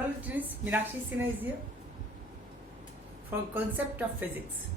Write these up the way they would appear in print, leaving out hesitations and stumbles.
Hello students, Meenakshi Sinha is here from Concept of Physics.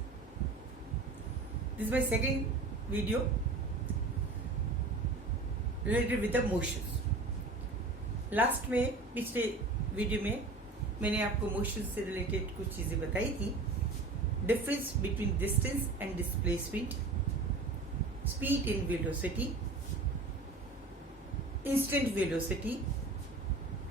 This is my second video related with the motions. Last में पिछले video में मैंने आपको motion से related कुछ चीजें बताई थी. Difference between distance and displacement, speed in velocity, instant velocity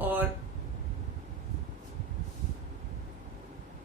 और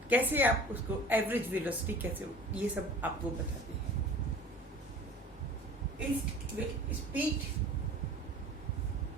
कैसे आप उसको एवरेज वेलोसिटी कैसे हो, ये सब आपको बताते हैं.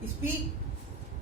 स्पीड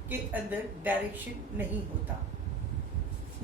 के अंदर डायरेक्शन नहीं होता.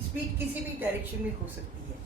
स्पीड किसी भी डायरेक्शन में हो सकती है.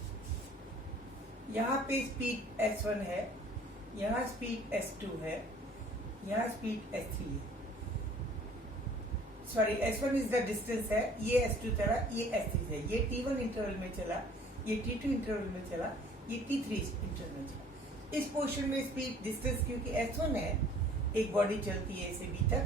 यहाँ पे स्पीड s1 है, यहाँ स्पीड s2 है, यहाँ स्पीड s3 है. Sorry, s1 is the distance है, ये s2 चला, ये s3 है, ये t1 इंटरवल में चला, ये t2 इंटरवल में चला, ये t3 इंटरवल में चला. इस पोर्शन में स्पीड डिस्टेंस क्योंकि s1 है, एक बॉडी चलती है से b तक,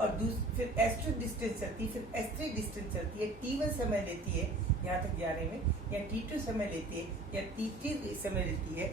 और फिर s2 डिस्टेंस चलती है, फिर s3 डिस्टेंस चलती है, t1 समय लेती है यहाँ तक जाने में, या t2 समय लेती है, या t3 समय लेती है.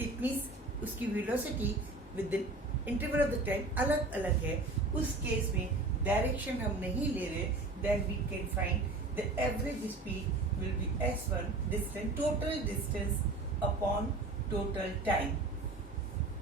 इट मीन्स उसकी velocity with the interval of the time अलग अलग है. उस केस में डायरेक्शन हम नहीं ले रहे, then we can find the average speed will be s1 distance, total distance upon total time,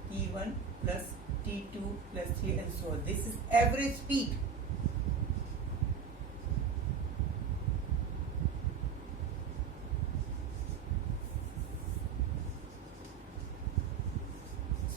t1 plus t2 plus 3 and so on. This is average speed.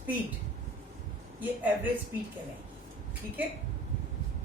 Speed, ये एवरेज स्पीड कहलाएगी. ठीक है,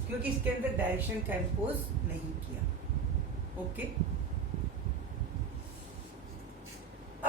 क्योंकि इसके अंदर डायरेक्शन का impose नहीं किया. ओके.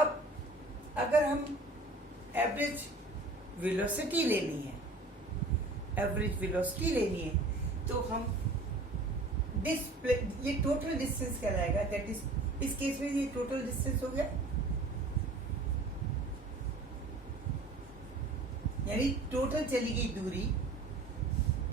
अब अगर हम एवरेज वेलोसिटी लेनी है, तो हम ये टोटल डिस्टेंस कहलाएगा. दैट इज, इस केस में ये टोटल डिस्टेंस हो गया, यानी टोटल चली गई दूरी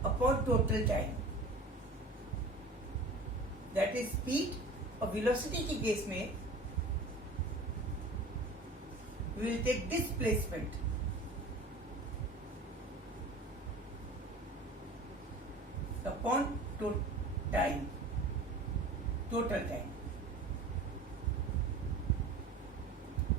upon total time, that is speed. और वेलोसिटी के केस में we will take displacement upon time, total time.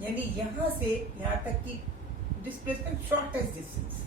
यानी यहां से यहां तक की डिस्प्लेसमेंट, शॉर्टेस्ट डिस्टेंस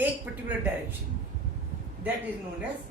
एक पर्टिकुलर डायरेक्शन में, that is known as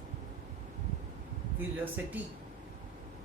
velocity.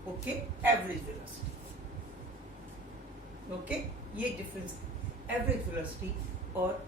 Okay, average velocity. Okay, ये डिफरेंस एवरेज वेलोसिटी और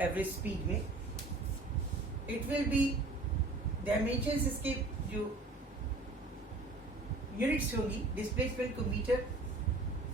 एवरेज स्पीड में. इट विल बी डायमेंशंस, इसके जो यूनिट्स होगी डिस्प्लेसमेंट को मीटर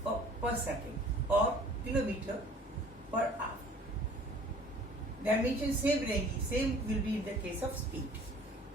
पर सेकेंड और kilometre per hour. Dimension same रहेगी, same will be in the case of speed.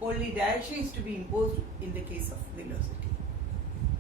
Only direction is to be imposed in the case of velocity.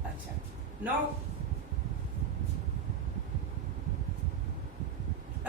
अच्छा, now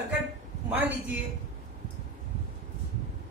अगर मान लीजिए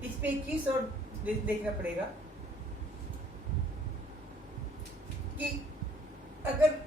इसमें एक चीज और देखना पड़ेगा कि अगर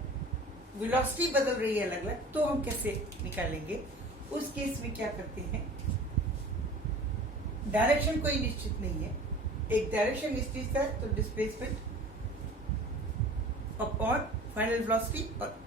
वेलोसिटी बदल रही है अलग अलग, तो हम कैसे निकालेंगे. उस केस में क्या करते हैं, डायरेक्शन कोई निश्चित नहीं है, एक डायरेक्शन निश्चित है, तो डिस्प्लेसमेंट अपॉन फाइनल वेलोसिटी और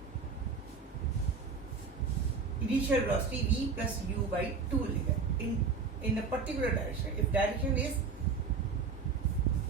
initial velocity v plus u by 2 लिखा in a particular direction. if direction is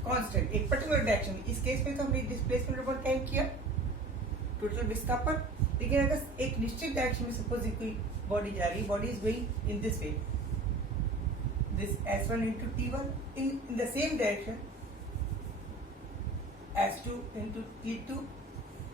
constant, एक पर्टिकुलर डायरेक्शन में, इस केस में तो हमने डिस्प्लेसमेंट अपॉन टाइम किया, टोटल विस्थापन. लेकिन अगर एक निश्चित डायरेक्शन में सपोज कोई बॉडी जा रही, body is going in this way, this s1 into t1 in the same direction, s2 into t2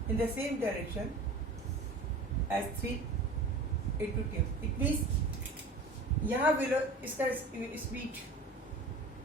in the same direction, s3 into t. It means यहाँ इसका स्पीड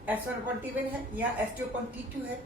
s1 upon t1 है, यहाँ s2 upon t2 है,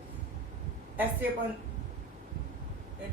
s3 upon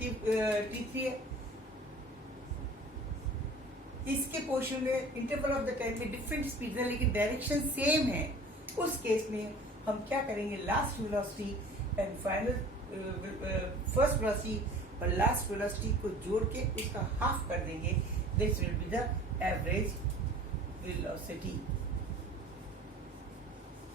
t3 है. इसके portion में interval of the time में different speed है, लेकिन डायरेक्शन सेम है. उस केस में हम क्या करेंगे, last velocity and final first velocity और लास्ट वेलोसिटी को जोड़ के उसका हाफ कर देंगे. This will be the average velocity.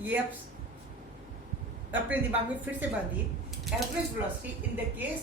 ये आप अपने दिमाग में फिर से बांधिए. Average velocity in the case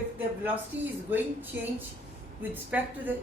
if the velocity is going change with respect to the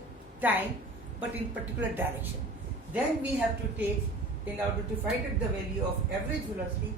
time but in particular direction, then we have to take, in order to find out the value of average velocity,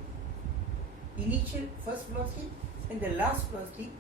initial first velocity and the last velocity,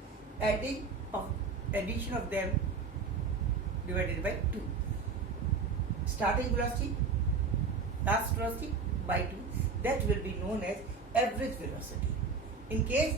addition of them divided by 2. Starting velocity, last velocity by 2, that will be known as average velocity. In case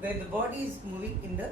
when the body is moving in the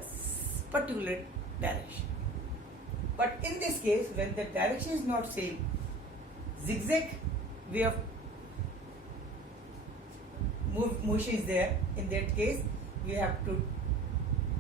particular direction. But in this case, when the direction is not same, zigzag way of motion is there. In that case, we have to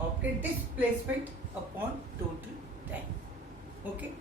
obtain displacement upon total time. Okay.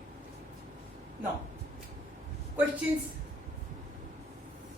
Now, questions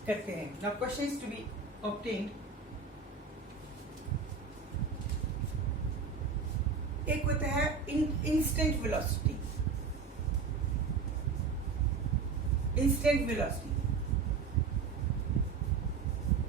करते हैं. Now, questions to be obtained. एक होता है instant velocity. Instant velocity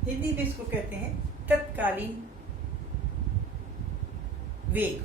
Hindi में इसको कहते हैं तत्कालीन वेग.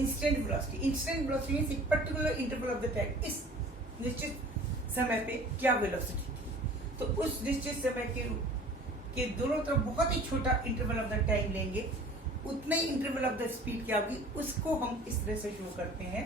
Instant velocity. Instant velocity means एक particular interval of the time. इस निश्चित समय पे क्या वेलोसिटी थी, तो उस निश्चित समय के दोनों तरफ बहुत ही छोटा इंटरवल ऑफ द टाइम लेंगे, उतना ही इंटरवल ऑफ द स्पीड क्या होगी, उसको हम इस तरह से शो करते हैं.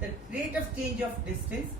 The rate of change of distance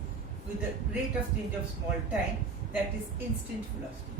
with the rate of change of small time, that is instant velocity.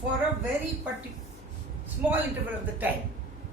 For a very small interval of the time,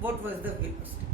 what was the velocity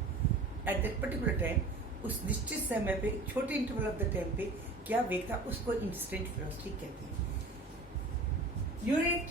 at that particular time, उस निश्चित समय पे छोटे interval of the time पे क्या वेग था, उसको इंस्टेंट वेलोसिटी कहते हैं. यूनिट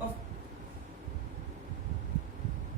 ऑफ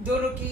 दोनों की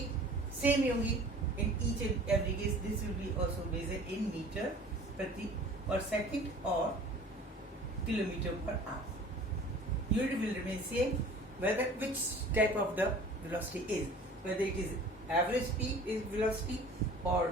सेम ही होंगी in each and every case. This will be also measured in metre प्रति और सेकंड और kilometre per hour. Unit will remain same whether which type of the velocity is, whether it is average speed is velocity or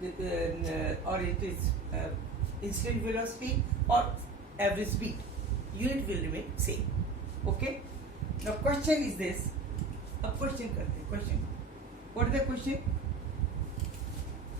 it is instant velocity or average speed. Unit will remain same. Okay. Now question is this. A question करते हैं. Question. What is the question?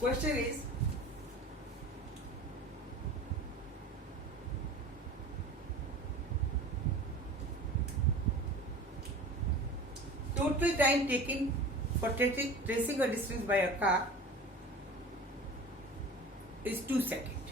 Question is, total time taken for tracing a distance by a car is 2 seconds.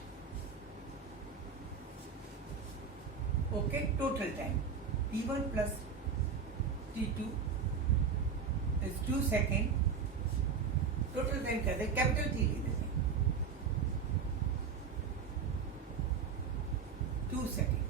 Okay, total time T1 plus T2 is 2 seconds. Total time कहते हैं, capital T ले देते हैं. 2 seconds.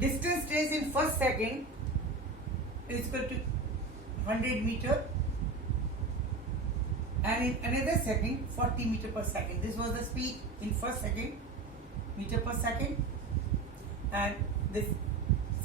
Distance traced in first second is equal to 100 meter, and in another second 40 meter per second. This was the speed in first second, meter per second, and this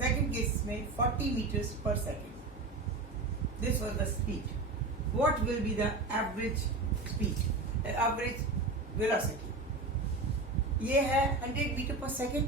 second case में 40 meters per second. This was the speed. What will be the average speed, average velocity? ये है 100 meter per second,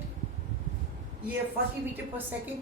ये 40 meter per second.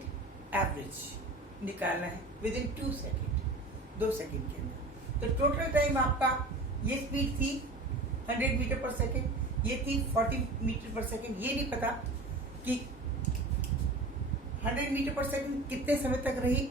Average निकालना है with in 2 second, 2 second के अंदर. तो total time आपका, ये स्पीड थी 100 मीटर पर सेकेंड, ये थी 40 मीटर पर सेकेंड. ये नहीं पता कि 100 मीटर पर सेकेंड कितने समय तक रही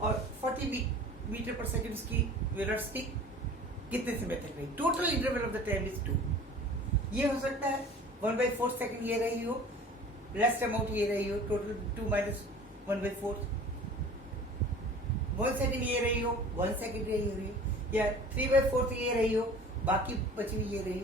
और 40 मीटर पर सेकेंड की वेलोसिटी कितने समय तक रही. Total interval of the time is 2. ये हो सकता है 1/4 सेकेंड ये रही हो, लेस्ट अमाउंट ये रही हो, टोटल 2 minus 1/4. 1 सेकेंड ये रही हो, 1 सेकेंड रही हो, या 3/4 ये रही हो, बाकी बची हुई ये रही.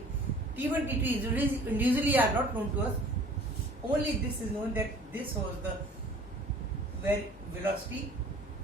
T1, T2 usually are not known to us. Only this is known that this was the velocity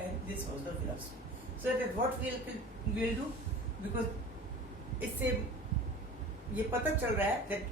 and this was the velocity. So that what we'll do, because इससे ये पता चल रहा है that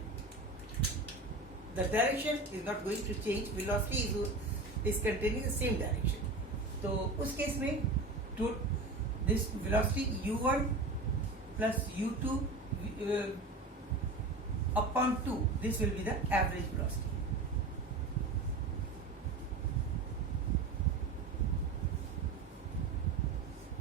the direction is not going to change, velocity is containing the same direction. तो उस case में to this velocity u1 plus u2 upon 2, this will be the average velocity.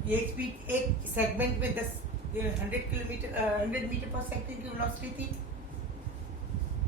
ये स्पीड एक सेगमेंट में 100 मीटर पर second की velocity थी,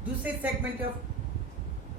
दूसरे सेगमेंट ऑफ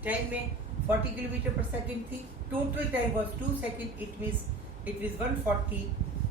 टाइम में 40 किलोमीटर पर सेकंड थी. Total time was 2 second. It means it is 140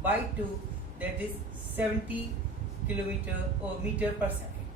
by 2, that is 70 kilometer or meter per second.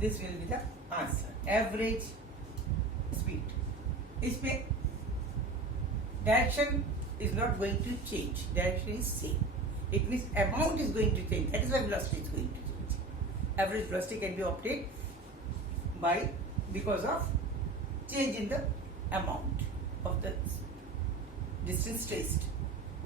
This will be the answer. Average speed. इसमें direction is not going to change. Direction is same. It means amount is going to change. That is why velocity is going to change. Average velocity can be obtained because of change in the amount of the distance traced.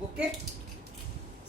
Okay.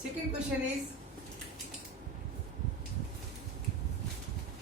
Second question is,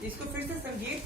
इसको फिर से समझिए.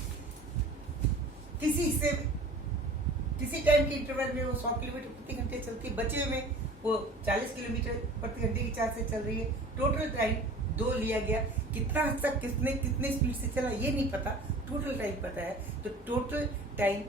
किसी time के interval में वो 100 kilometre प्रति घंटे चलती है, बचे में वो 40 किलोमीटर प्रति घंटे की चाल से चल रही है. टोटल टाइम 2 लिया गया. कितना हद तक कितने स्पीड से चला ये नहीं पता, टोटल टाइम पता है. तो टोटल टाइम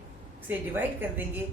से डिवाइड कर देंगे.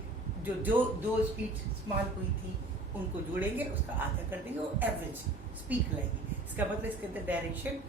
जो 2 स्पीड स्मॉल हुई थी उनको जोड़ेंगे, उसका आधा कर देंगे और एवरेज स्पीड लाएंगे. इसका मतलब इसके अंदर डायरेक्शन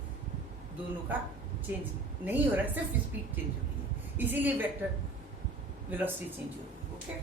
दोनों का चेंज नहीं हो रहा है, सिर्फ स्पीड चेंज हो रही है. इसीलिए वेक्टर वेलोसिटी चेंज हो रही है. ओके.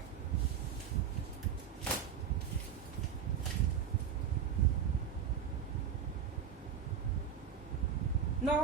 नाउ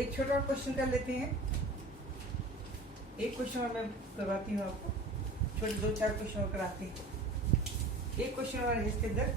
एक छोटा क्वेश्चन कर लेते हैं. एक क्वेश्चन और मैं करवाती हूँ आपको. छोटे 2-4 क्वेश्चन और कराती हूँ. एक क्वेश्चन और है इसके अंदर.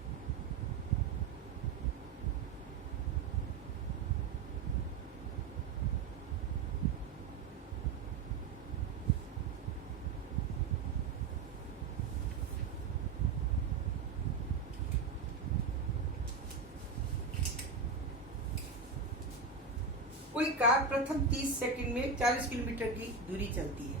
कोई कार प्रथम 30 सेकंड में 40 किलोमीटर की दूरी चलती है.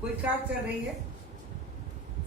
कोई कार चल रही है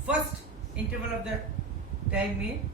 first interval of the time में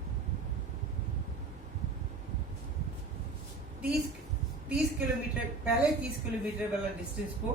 30 किलोमीटर, पहले 30 किलोमीटर वाला डिस्टेंस को,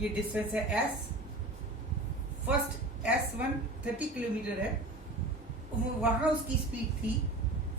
ये डिस्टेंस है S. फर्स्ट S1 30 किलोमीटर है, वहां उसकी स्पीड थी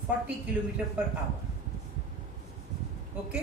40 किलोमीटर पर आवर. ओके.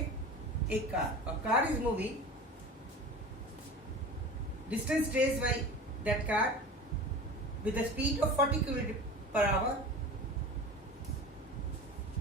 एक car is moving, distance traced by that car with a speed of 40 km per hour,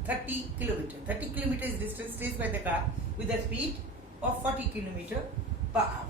30 kilometer. 30 kilometer is distance traced by the car with a speed of 40 km per hour.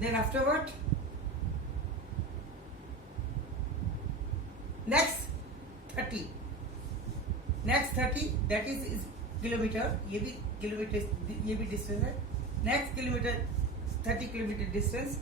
Then afterward, next 30, that is kilometre. ये भी kilometre, ये भी distance है. Next kilometre 30 kilometre distance,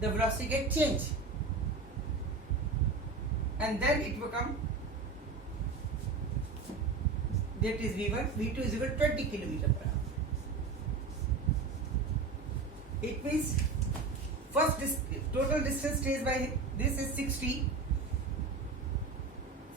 the velocity get change and then it become, that is v1. v2 is equal to 20 kilometer per hour. It means first total distance traced by this is 60.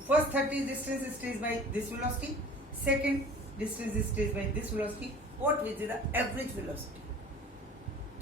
First 30 distance is traced by this velocity. Second distance is traced by this velocity. What is the average velocity?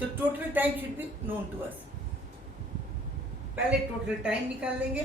तो total time should be known to us. पहले total time निकाल लेंगे.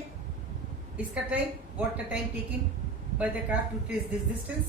इसका time, what the time taken by the car to trace this distance.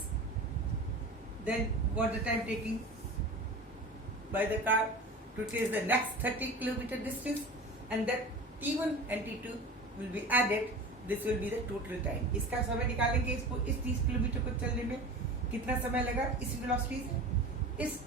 Then what the time taken by the car to trace the next 30 kilometer distance, and that T1 and T2 will be added. This will be the total time. इसका समय निकालेंगे. इसको इस 30 kilometre को चलने में कितना समय लगा इस वेलोसिटी से, इस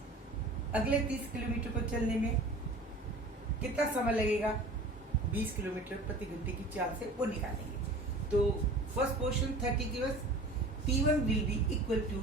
अगले 30 किलोमीटर को चलने में कितना समय लगेगा 20 किलोमीटर प्रति घंटे की चाल से, वो निकालेंगे. तो फर्स्ट पोर्शन 30 की बस T1 will be equal to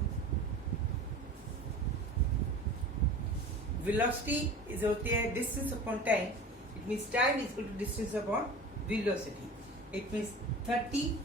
velocity is होती है distance upon time. It means time is equal to distance upon velocity. It means 30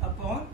upon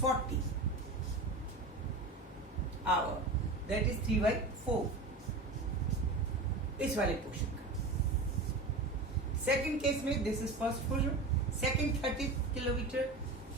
40 hour, that is 3/4 इस वाले पोर्शन का। सेकंड केस में this is first portion, second 30 kilometre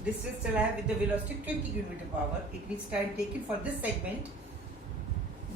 distance चला है with the velocity 20 kilometre per hour, it means time taken for this segment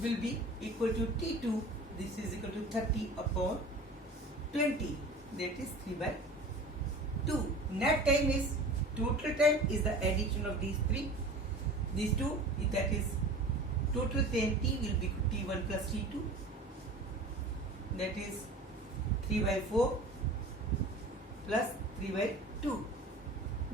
will be equal to T2, this is equal to 30 upon 20, that is 3/2. Net time is, total time is the addition of these two, that is total time T will be T1 plus T2, that is 3/4 plus 3/2,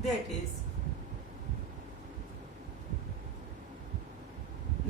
that is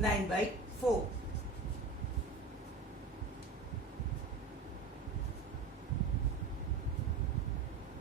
9/4.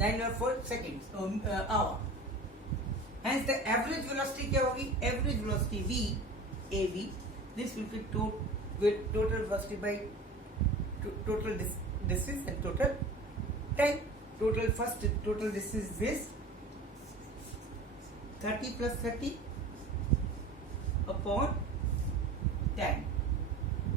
9 or 4 seconds hour. Hence the average velocity क्या होगी? Average velocity v, av, this will be total velocity by total distance and total time. Total distance is 30 plus 30 upon 10,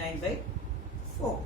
9/4.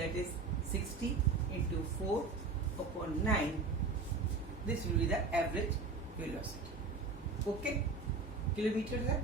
That is 60 into 4 upon 9. This will be the average velocity. Okay, kilometers है.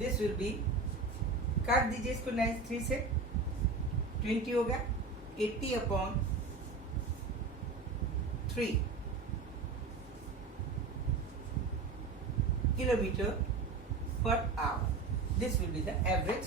This will be, काट दीजिए इसको 93 से, 20 हो गया, 80 upon 3 kilometer per hour. This will be the average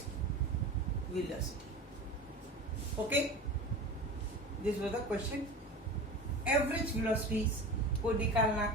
velocity. Okay, this was the question. Average velocities को निकालना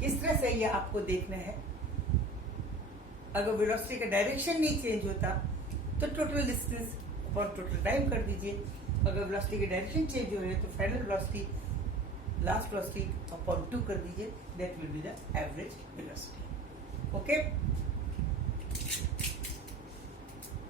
किस तरह से, ये आपको देखना है। अगर वेलोसिटी का डायरेक्शन नहीं चेंज होता तो टोटल डिस्टेंस और टोटल टाइम कर दीजिए। अगर वेलोसिटी की डायरेक्शन चेंज हो रही है तो final velocity, last velocity upon 2 कर दीजिए, that will be the average velocity. Okay,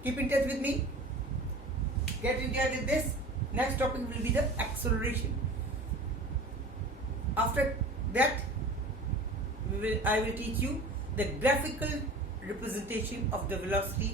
keep in touch with me, get enjoyed with this. Next topic will be the acceleration. After that I will teach you the graphical representation of the velocity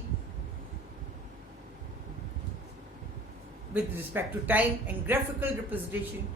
with respect to time, and graphical representation,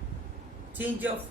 change of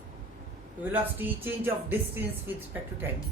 velocity, change of distance with respect to time,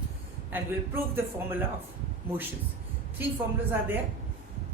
and we'll prove the formula of motions. 3 formulas are there.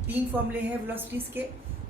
3 फॉर्मूले हैं velocities के।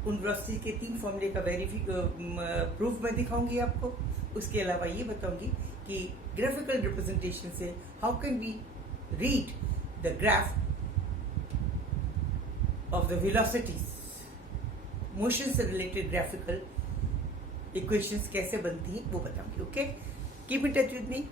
उन velocity के 3 फॉर्मूले का proof मैं दिखाऊंगी आपको। उसके अलावा ये बताऊंगी कि ग्राफिकल रिप्रेजेंटेशन से how can we read the graph of the velocities, motion से रिलेटेड ग्राफिकल इक्वेशंस कैसे बनती हैं वो बताऊंगी। Okay, keep in touch with me.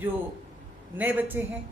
जो नए बच्चे हैं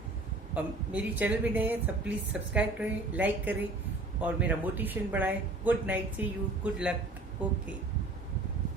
और मेरी चैनल भी नए हैं, सब प्लीज सब्सक्राइब करें, लाइक करें और मेरा मोटिवेशन बढ़ाएं। Good night, see you, good luck. Okay.